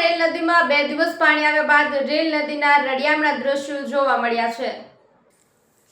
Rail નદીમાં 2 દિવસ પાણી આવ્યા બાદ રેલ નદીના રળિયામણા દ્રશ્યો જોવા મળ્યા છે।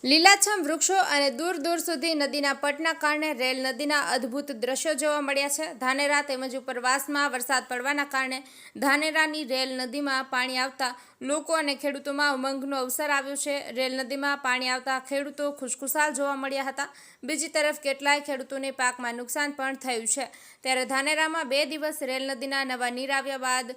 લીલાછમ વૃક્ષો અને દૂર દૂર સુધી નદીના પટના કારણે રેલ નદીના અદ્ભુત દ્રશ્યો જોવા મળ્યા છે। ધાનેરા તેમજ ઉપરવાસમાં વરસાદ પડવાના કારણે ધાનેરાની રેલ નદીમાં પાણી આવતા લોકો અને ખેડૂતોમાં ઉમંગનો અવસર આવ્યો છે। રેલ નદીમાં પાણી આવતા ખેડૂતો ખુશખુશાલ જોવા મળ્યા હતા। બીજી તરફ કેટલાય ખેડૂતોને પાકમાં નુકસાન પણ થયું છે। ત્યારે ધાનેરામાં 2 દિવસ રેલ નદીના નવા નીર આવ્યા બાદ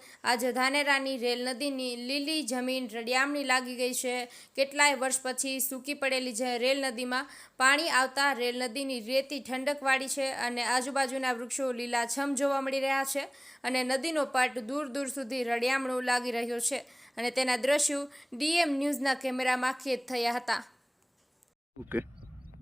આજે ધાનેરાની રેલ નદીની લીલી જમીન રળિયામણી લાગી ગઈ છે। કેટલાય વર્ષ પછી સૂકી પડેલી રેલ નદીમાં પાણી આવતા રેલ નદીની રેતી ઠંડકવાળી છે અને આજુબાજુના વૃક્ષો લીલાછમ જોવા મળી રહ્યા છે અને નદીનો પટ દૂર દૂર સુધી રળિયામણો લાગી રહ્યો છે અને તેના દ્રશ્યો ડીએમ ન્યૂઝના કેમેરામાં કેદ થયા હતા।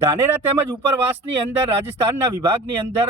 ધાનેરા તેમજ ઉપરવાસની અંદર રાજસ્થાનના વિભાગની અંદર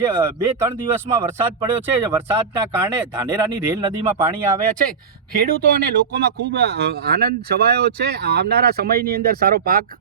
જે 2-3 દિવસમાં વરસાદ પડ્યો છે। વરસાદના કારણે ધાનેરાની રેલ નદીમાં પાણી આવ્યા છે। ખેડૂતો અને લોકોમાં ખૂબ આનંદ છવાયો છે। આવનારા સમયની અંદર સારો પાક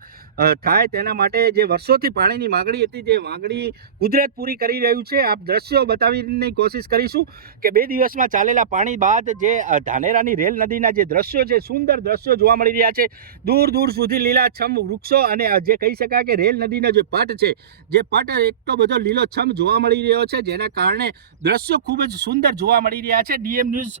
થાય તેના માટે જે વર્ષોથી પાણીની માગણી હતી, જે માગણી કુદરત પૂરી કરી રહ્યું છે। આપ દ્રશ્યો બતાવીની કોશિશ કરીશું કે 2 દિવસમાં ચાલેલા પાણી બાદ જે ધાનેરાની રેલ નદીના જે દ્રશ્યો છે, સુંદર દ્રશ્યો જોવા મળી રહ્યા છે। દૂર દૂર સુધી લીલાછમ વૃક્ષો અને જે કહી શકાય કે રેલ નદીનો જે પટ છે, જે પટ એટલો બધો લીલોછમ જોવા મળી રહ્યો છે, જેના કારણે દ્રશ્યો ખૂબ જ સુંદર જોવા મળી રહ્યા છે। ડીએમ ન્યૂઝ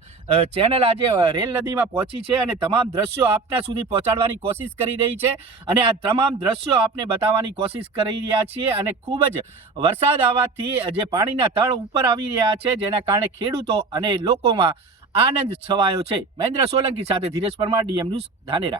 ચેનલ આજે રેલ નદીમાં પહોંચી છે અને તમામ દ્રશ્યો આપના સુધી પહોંચાડવાની કોશિશ કરી રહી છે અને આ તમામ દ્રશ્યો આપને બતાવવાની કોશિશ કરી રહ્યા છીએ। અને ખૂબ જ વરસાદ આવવાથી જે પાણીના તળ ઉપર આવી રહ્યા છે, જેના કારણે ખેડૂતો અને લોકોમાં આનંદ છવાયો છે। મહેન્દ્ર સોલંકી સાથે ધીરજ પરમાર, ડીએમ ન્યૂઝ, ધાનેરા।